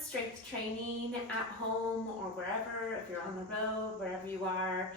with strength training at home or wherever, if you're on the road, wherever you are,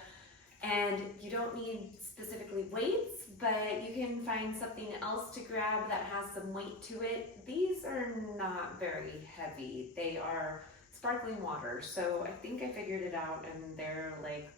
and you don't need specifically weights, but you can find something else to grab that has some weight to it. These are not very heavy. They are sparkling water, so I think I figured it out, and they're like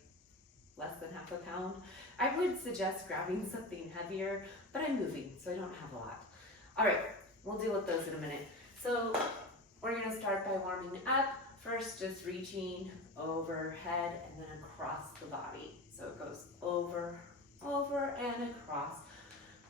less than half a pound. I would suggest grabbing something heavier, but I'm moving, so I don't have a lot. All right, we'll deal with those in a minute. So we're gonna start by warming up. First, just reaching overhead and then across the body. So it goes over, over, and across.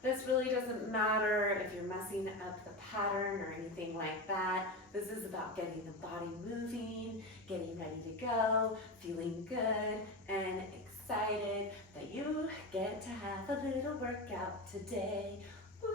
This really doesn't matter if you're messing up the pattern or anything like that. This is about getting the body moving, getting ready to go, feeling good, and excited that you get to have a little workout today. Woo,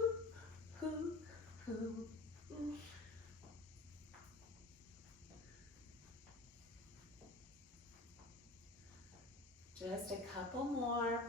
hoo, hoo. Just a couple more.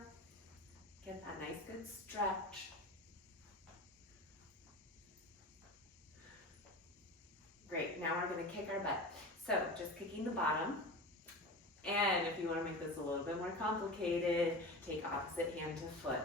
Get that nice good stretch. Great, now we're gonna kick our butt. So just kicking the bottom. And if you wanna make this a little bit more complicated, take opposite hand to foot.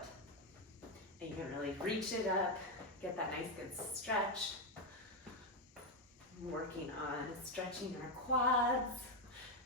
And you can really reach it up, get that nice good stretch. Working on stretching our quads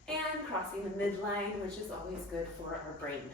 and crossing the midline, which is always good for our brain.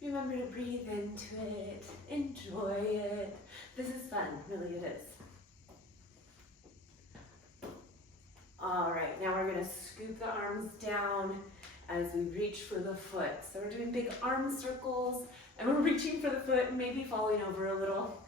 Remember to breathe into it, enjoy it. This is fun, really it is. All right, now we're gonna scoop the arms down as we reach for the foot. So we're doing big arm circles, and we're reaching for the foot and maybe falling over a little.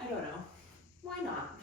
I don't know, why not?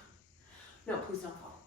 No, please don't fall.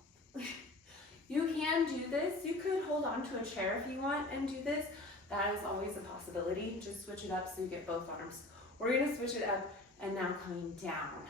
You can do this. You could hold on to a chair if you want and do this. That is always a possibility. Just switch it up so you get both arms. We're gonna switch it up and now coming down.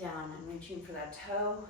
Down and reaching for that toe.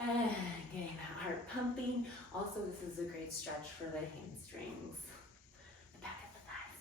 And getting that heart pumping. Also, this is a great stretch for the hamstrings. The back of the thighs.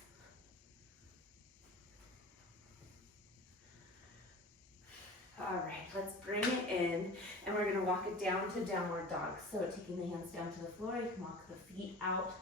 All right, let's bring it in, and we're gonna walk it down to downward dog. So taking the hands down to the floor, you can walk the feet out,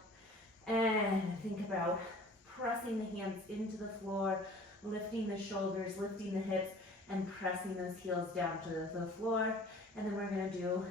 and think about pressing the hands into the floor, lifting the shoulders, lifting the hips, and pressing those heels down to the floor. And then we're gonna do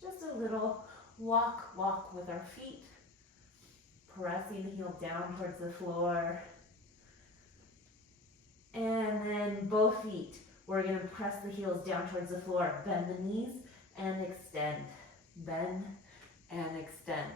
just a little walk with our feet, pressing the heel down towards the floor. And then both feet. We're gonna press the heels down towards the floor, bend the knees and extend. Bend and extend.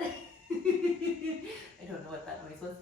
I don't know what that noise was.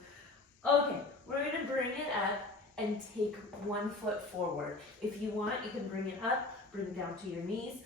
Okay, we're gonna bring it up and take one foot forward. If you want, you can bring it up, bring it down to your knees,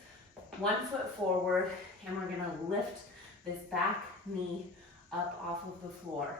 1 foot forward, and we're gonna lift this back knee up off of the floor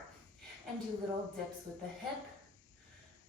and do little dips with the hip.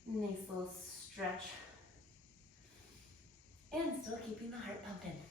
Nice little stretch. And still keeping the heart pumping.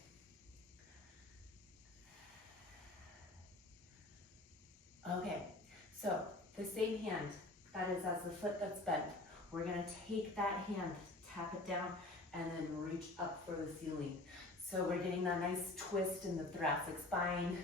Okay, so the same hand, that is as the foot that's bent. We're gonna take that hand, tap it down, and then reach up for the ceiling. So we're getting that nice twist in the thoracic spine.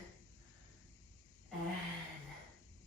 And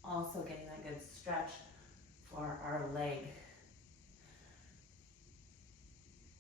also getting that good stretch for our leg.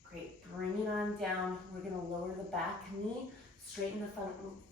Great, bring it on down. We're gonna lower the back knee, straighten the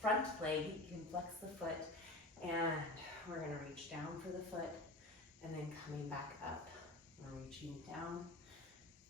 front leg. You can flex the foot, and we're gonna reach down for the foot, and then coming back up. We're reaching down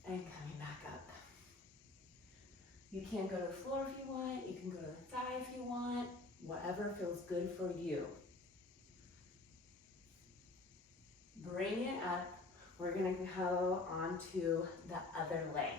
and coming back up. You can go to the floor if you want. You can go to the thigh if you want. Whatever feels good for you. Bring it up. We're gonna go onto the other leg.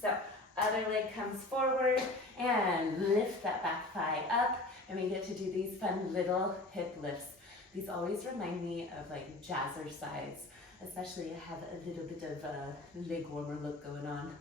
So other leg comes forward and lift that back thigh up, and we get to do these fun little hip lifts. These always remind me of like jazzercise, especially I have a little bit of a leg warmer look going on.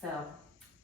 So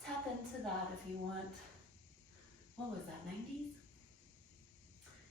tap into that if you want. What was that, 90s?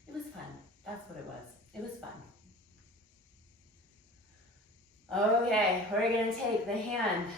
It was fun, that's what it was. It was fun. Okay, we're gonna take the hand,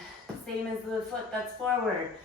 same as the foot that's forward,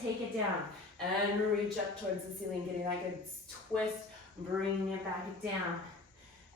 take it down and reach up towards the ceiling, getting that good twist, bringing it back down,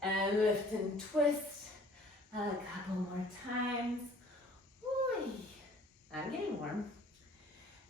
and lift and twist a couple more times. Whee. I'm getting warm.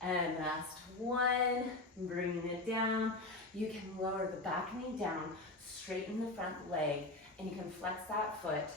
And last one, bringing it down. You can lower the back knee down, straighten the front leg, and you can flex that foot,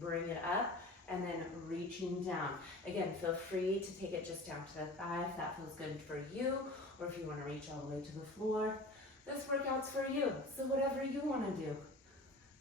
bring it up, and then reaching down. Again, feel free to take it just down to the thigh if that feels good for you, or if you want to reach all the way to the floor. This workout's for you, so whatever you want to do.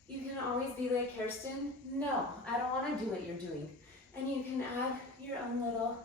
You can always be like, Kirsten, no, I don't want to do what you're doing. And you can add your own little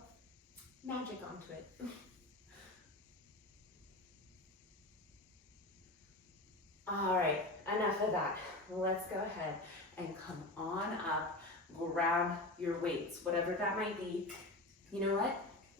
magic onto it. All right, enough of that. Let's go ahead and come on up, grab your weights, whatever that might be. You know what?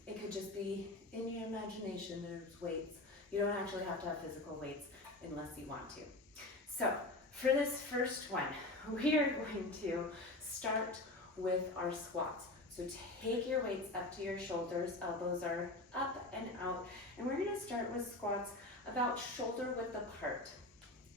It could just be in your imagination there's weights. You don't actually have to have physical weights unless you want to. So for this first one, we are going to start with our squats. So take your weights up to your shoulders, elbows are up and out, and we're gonna start with squats about shoulder width apart.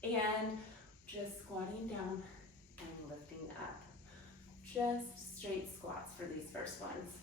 And just squatting down and lifting up. Just straight squats for these first ones.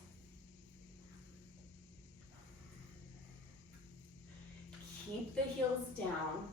Keep the heels down.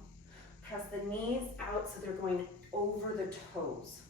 Press the knees out so they're going over the toes.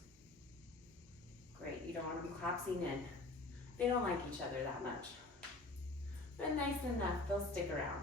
Great, you don't want them collapsing in. They don't like each other that much. But nice enough, they'll stick around.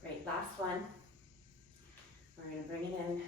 Great, last one. We're gonna bring it in,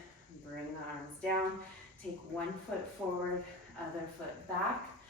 bring the arms down, take one foot forward, other foot back,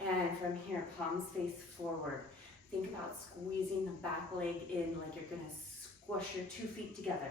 and from here, palms face forward. Think about squeezing the back leg in like you're gonna squish your 2 feet together.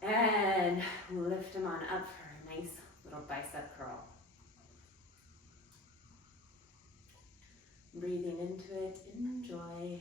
And lift them on up for a nice little bicep curl. Breathing into it, enjoy.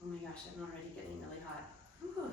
Oh my gosh, I'm already getting really hot. Whew.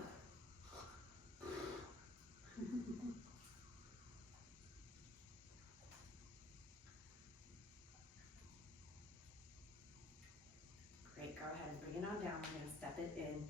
Great, go ahead and bring it on down. We're gonna step it in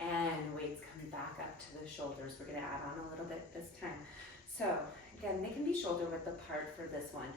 and weights coming back up to the shoulders. We're gonna add on a little bit this time. So again, they can be shoulder width apart for this one.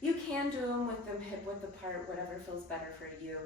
You can do them with them hip width apart, whatever feels better for you.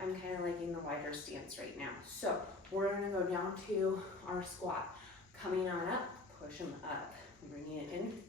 I'm kind of liking the wider stance right now. So we're gonna go down to our squat. Coming on up, push them up. Bringing it in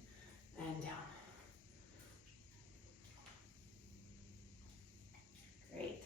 and down. Great.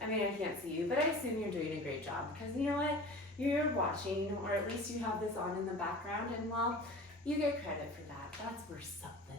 I mean, I can't see you, but I assume you're doing a great job because you know what? You're watching, or at least you have this on in the background, and well, you get credit for that. That's worth something.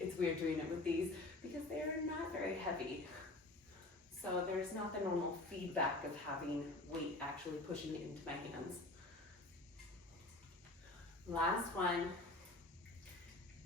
It's weird doing it with these because they're not very heavy. So there's not the normal feedback of having weight actually pushing into my hands. Last one.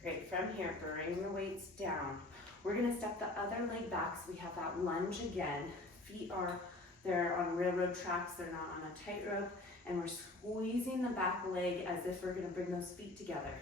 Great, from here, bring the weights down. We're gonna step the other leg back so we have that lunge again. Feet are, they're on railroad tracks, they're not on a tightrope, and we're squeezing the back leg as if we're gonna bring those feet together.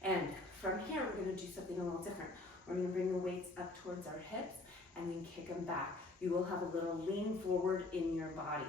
And from here, we're gonna do something a little different. We're gonna bring the weights up towards our hips and then kick them back. You will have a little lean forward in your body,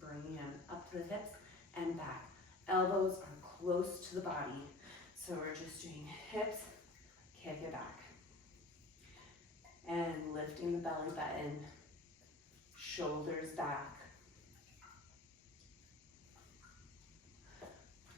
bringing them up to the hips and back. Elbows are close to the body. So we're just doing hips, kick it back. And lifting the belly button, shoulders back.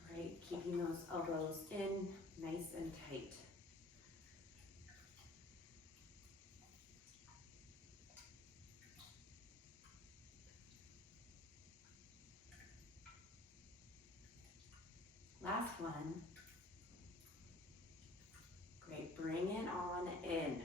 Great, keeping those elbows in, nice and tight. Last one. Great, bring it on in.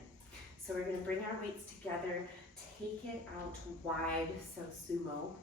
So we're gonna bring our weights together, take it out wide, so sumo.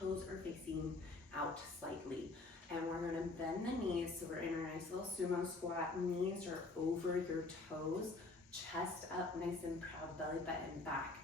Toes are facing out slightly. And we're gonna bend the knees, so we're in our nice little sumo squat. Knees are over your toes, chest up, nice and proud, belly button back.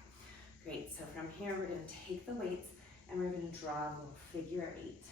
Great, so from here we're gonna take the weights and we're gonna draw a little figure 8.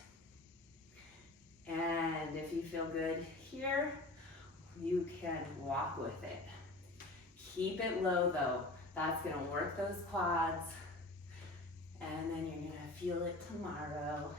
And if you feel good here, you can walk with it. Keep it low though. That's gonna work those quads. And then you're gonna feel it tomorrow.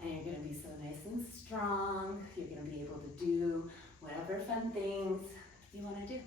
And you're gonna be so nice and strong. You're gonna be able to do whatever fun things you wanna do.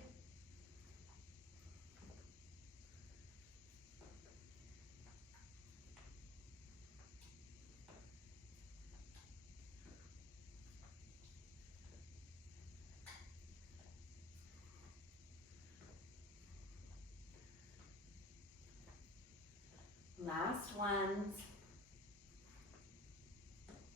Last ones.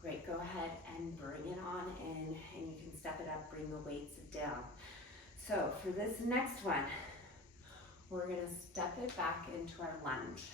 Great, go ahead and bring it on in, and you can step it up, bring the weights down. So for this next one, we're gonna step it back into our lunge.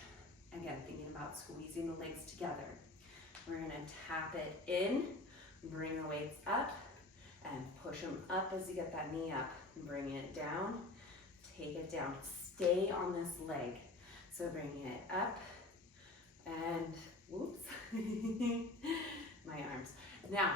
Again, thinking about squeezing the legs together. We're gonna tap it in, bring the weights up, and push them up as you get that knee up. Bring it down, take it down. Stay on this leg. So bringing it up, and whoops, my arms. Now,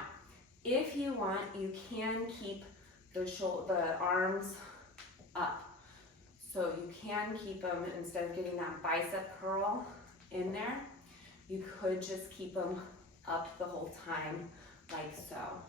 if you want, you can keep the arms up. So you can keep them, instead of getting that bicep curl in there, you could just keep them up the whole time, like so.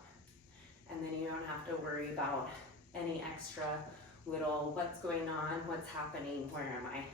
And then you don't have to worry about any extra little, what's going on, what's happening, where am I?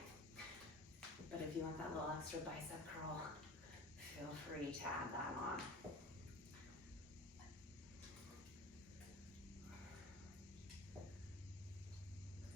But if you want that little extra bicep curl, feel free to add that on.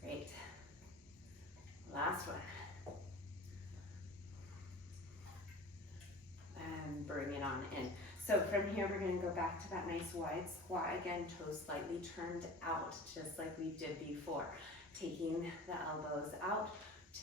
Great. Last one. And bring it on in. So from here, we're gonna go back to that nice wide squat. Again, toes slightly turned out, just like we did before. Taking the elbows out,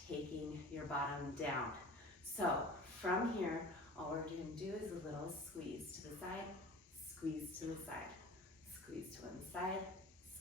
taking your bottom down. So from here, all we're gonna do is a little squeeze to the side, squeeze to the side, squeeze to one side,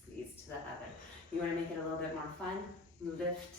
squeeze to the other. You wanna make it a little bit more fun? Lift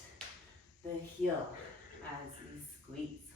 the heel as you squeeze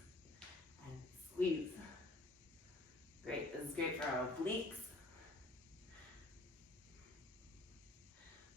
and squeeze. Great, this is great for our obliques.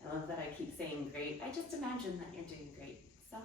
I love that I keep saying great. I just imagine that you're doing great. So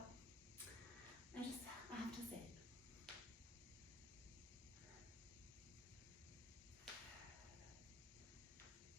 I have to say it.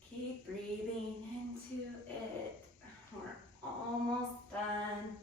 Keep breathing into it. We're almost done.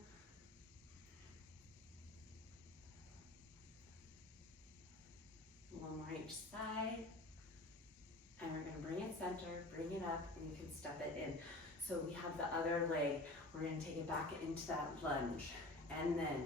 One more each side. And we're gonna bring it center, bring it up, and you can step it in. So we have the other leg. We're gonna take it back into that lunge. And then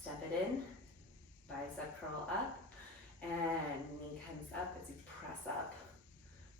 step it in, bicep curl up, and knee comes up as you press up,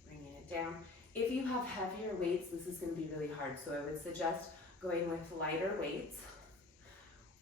bringing it down. If you have heavier weights, this is gonna be really hard. So I would suggest going with lighter weights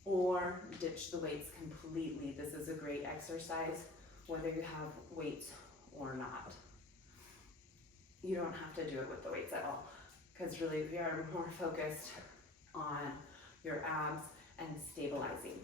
or ditch the weights completely. This is a great exercise, whether you have weights or not. You don't have to do it with the weights at all, because really we are more focused on your abs and stabilizing.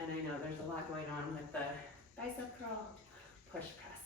And I know there's a lot going on with the bicep curl, push press.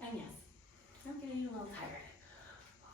And yes, I'm getting a little tired.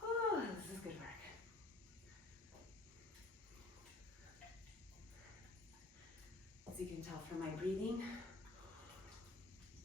Oh, this is good work. As you can tell from my breathing,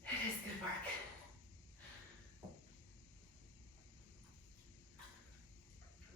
it is good work.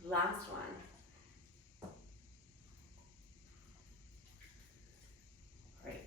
Last one. Great,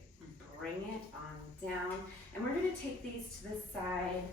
bring it on down. And we're gonna take these to the side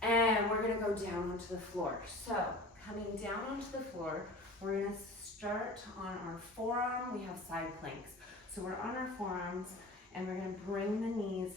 and we're gonna go down onto the floor. So coming down onto the floor, we're gonna start on our forearm. We have side planks. So we're on our forearms and we're gonna bring the knees,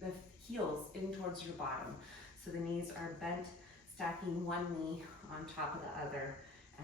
the heels in towards your bottom. So the knees are bent, stacking one knee on top of the other,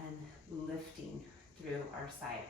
and lifting through our side.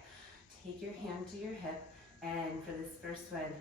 Take your hand to your hip, and for this first one,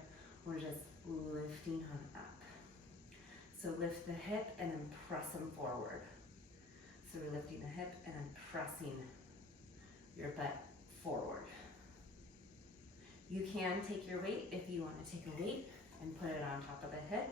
we're just lifting on up. So lift the hip and then press them forward. So we're lifting the hip and then pressing your butt forward. You can take your weight if you want to take a weight and put it on top of the hip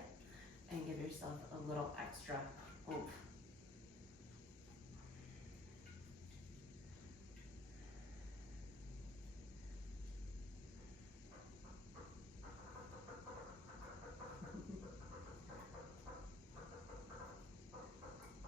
and give yourself a little extra oomph.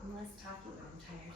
I'm less talky when I'm tired.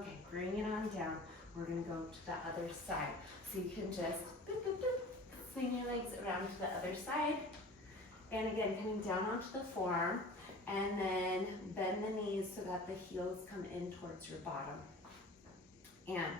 Okay, bring it on down. We're gonna go to the other side. So you can just boop, boop, boop, swing your legs around to the other side. And again, coming down onto the forearm, and then bend the knees so that the heels come in towards your bottom. And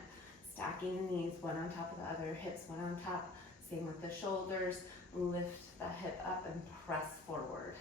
stacking the knees, one on top of the other, hips one on top. Same with the shoulders. Lift the hip up and press forward.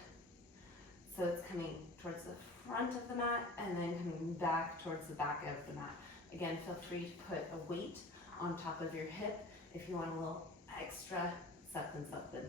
So it's coming towards the front of the mat and then coming back towards the back of the mat. Again, feel free to put a weight on top of your hip if you want a little extra something.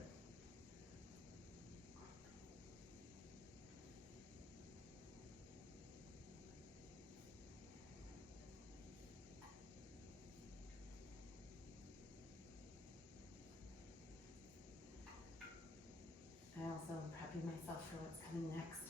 I also am prepping myself for what's coming next.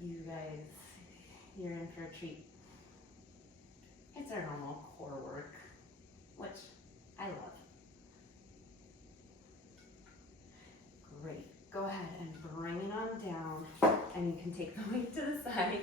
You guys, you're in for a treat. It's our normal core work, which I love. Great. Go ahead and bring it on down, and you can take the weight to the side.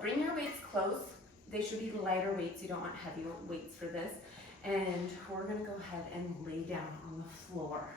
Bring your weights close. They should be lighter weights. You don't want heavy weights for this. And we're gonna go ahead and lay down on the floor.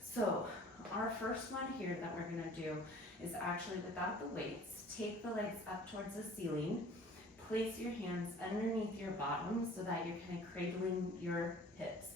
So our first one here that we're gonna do is actually without the weights. Take the legs up towards the ceiling. Place your hands underneath your bottom so that you're kind of cradling your hips.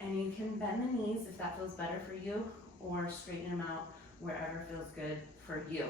And you can bend the knees if that feels better for you, or straighten them out wherever feels good for you.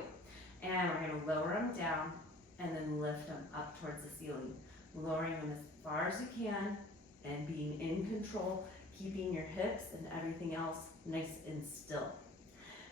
And we're gonna lower them down and then lift them up towards the ceiling. Lowering them as far as you can and being in control, keeping your hips and everything else nice and still.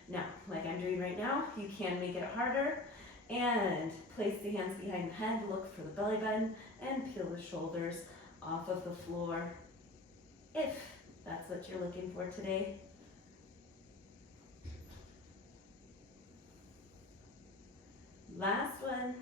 Now, like I'm doing right now, you can make it harder and place the hands behind the head, look for the belly button, and peel the shoulders off of the floor if that's what you're looking for today. Last one.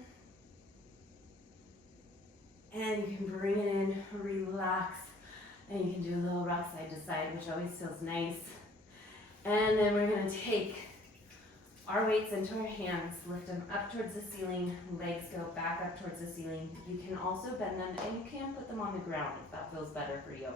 And you can bring it in, relax, and you can do a little rock side to side, which always feels nice. And then we're gonna take our weights into our hands, lift them up towards the ceiling, legs go back up towards the ceiling. You can also bend them, and you can put them on the ground if that feels better for you.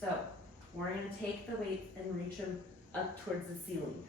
So we're gonna take the weights and reach them up towards the ceiling.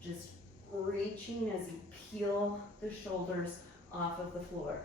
Just reaching as you peel the shoulders off of the floor.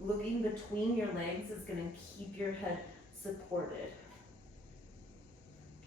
Looking between your legs is gonna keep your head supported.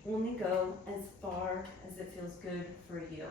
Only go as far as it feels good for you.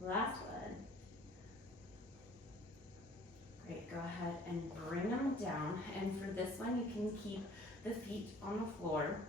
Last one. Great, go ahead and bring them down. And for this one, you can keep the feet on the floor.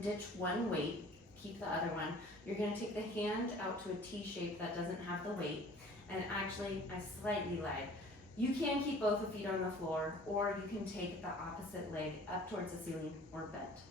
Ditch one weight, keep the other one. You're gonna take the hand out to a T shape that doesn't have the weight. And actually, I slightly lied. You can keep both the feet on the floor, or you can take the opposite leg up towards the ceiling or bent.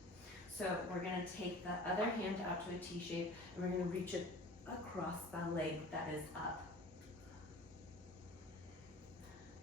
So we're gonna take the other hand out to a T shape, and we're gonna reach it across the leg that is up.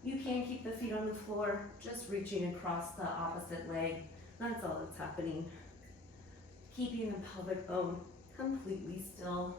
You can keep the feet on the floor, just reaching across the opposite leg. That's all that's happening. Keeping the pelvic bone completely still.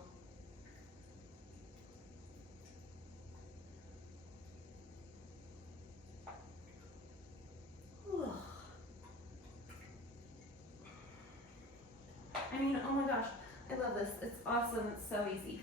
I mean, oh my gosh, I love this. It's awesome. It's so easy.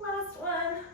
Last one.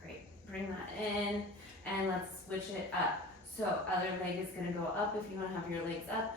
Great. Bring that in, and let's switch it up. So other leg is gonna go up if you wanna have your legs up,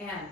and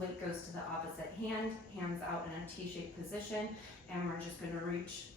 weight goes to the opposite hand, hands out in a T-shaped position, and we're just gonna reach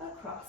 across.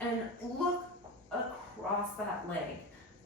And look across that leg.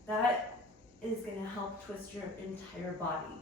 That is gonna help twist your entire body.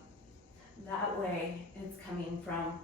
That way, it's coming from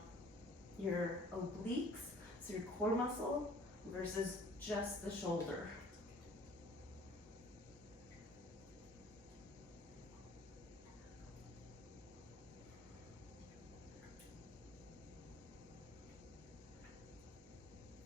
your obliques, so your core muscle, versus just the shoulder.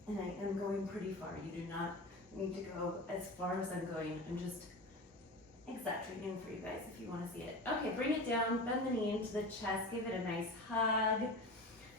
And I am going pretty far. You do not need to go as far as I'm going. I'm just exaggerating for you guys if you want to see it. Okay, bring it down, bend the knee into the chest, give it a nice hug,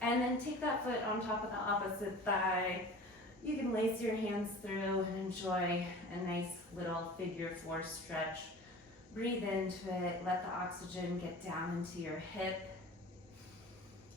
and then take that foot on top of the opposite thigh. You can lace your hands through and enjoy a nice little figure 4 stretch. Breathe into it, let the oxygen get down into your hip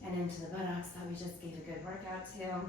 and into the buttocks that we just gave a good workout to.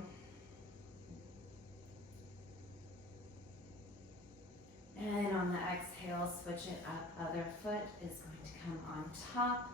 And on the exhale, switch it up. Other foot is going to come on top.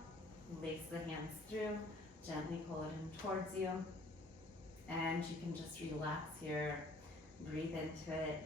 Lace the hands through. Gently pull it in towards you. And you can just relax here. Breathe into it.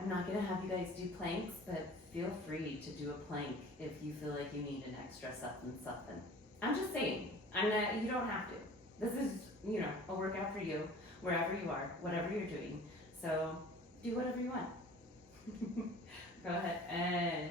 I'm not going to have you guys do planks, but feel free to do a plank if you feel like you need an extra something. I'm just saying. You don't have to. This is, a workout for you, wherever you are, whatever you're doing. So do whatever you want. Go ahead and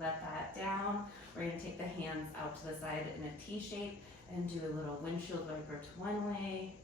let that down. We're going to take the hands out to the side in a T shape and do a little windshield wiper to one way,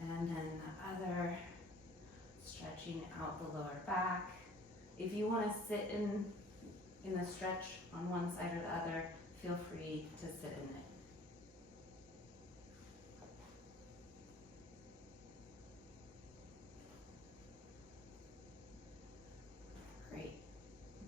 and then the other, stretching out the lower back. If you want to sit in the stretch on one side or the other, feel free to sit in it.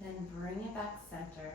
Then bring it back center.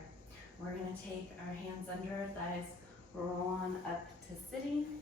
We're going to take our hands under our thighs, roll on up to sitting,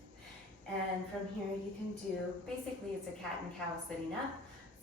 and from here you can do, basically it's a cat and cow sitting up,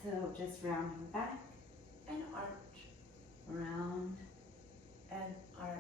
so just rounding back and arch, round and arch.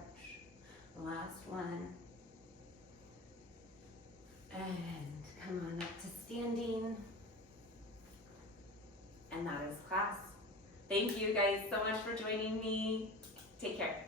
Last one, and come on up to standing, and that is class. Thank you guys so much for joining me. Take care.